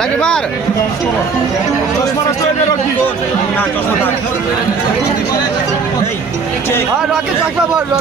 রাকিবার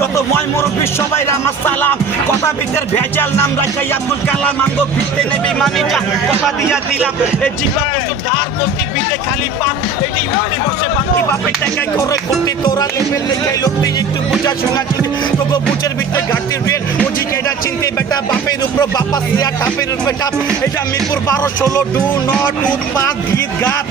যত ময় মুরব্বী সবাই আমার সালাম কথা ভিতর ভেজাল নাম রাখাই আব্দুল কালাম আঙ্গ ভিতরে নেবে মানে যা কথা দিয়া দিলাম এই জিবা মতো ধার করতে ভিতরে খালি পাপ এটি উঠে বসে বাকি বাপের টাকায় করে করতে তোরা লেভেল লেখাই লোকটি একটু বুঝা শোনা চিনতে তোকে বুঝের ভিতরে ঘাটতি রেল ওজি কেটা চিনতে বেটা বাপের উপর বাপা সিয়া টাপের উপরে টাপ এটা মিরপুর 12-16 ডু নট উৎপাত গীত গাত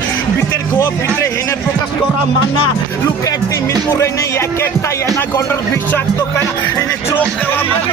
ভিতরে গো ভিতরে হেনে প্রকাশ করা মানা লুক এট দি মিরপুরে নেই এক একটা এনা গন্ডর বিষাক্ত পেনা এনে চোখ দেওয়া মানে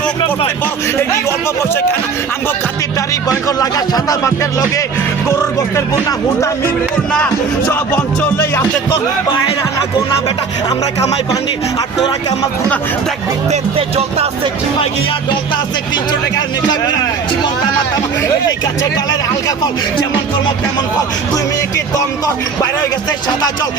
চোখ করতে বল এই অল্প বসে কেন আমগো খাতির দাড়ি ভয়ঙ্কর লাগা সাদা বাটের লগে গরুর গোস্তের বোনা হুদা মিরপুর না সব অঞ্চলে আছে তোর বাইরে আনা গোনা বেটা আমরা কামাই বান্ডি আর তোরা কামাই গুনা দেখ ভিতরে জলতা আছে চিপা গিয়া ডলতা আছে 300 টাকার নেশা গুনা জীবন তামা তামা এই গাছে ডালের আলগা ফল যেমন কর্ম তেমন ফল 2 মিনিটে দম কর বাইরে হয়ে গেছে সাদা জল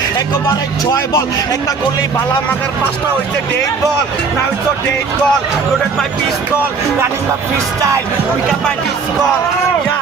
একবারে 6 বল একটা করলেই বালা মাগার 5টা হইছে ডেট বল না হইতো ডেট বল loaded by pistol running by freestyle pick up by ডিসকল ইয়া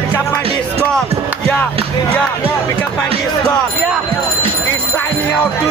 পিক আপ বাই ডিসকল ইয়া পিক আপ বাই ডিসকল It's time out to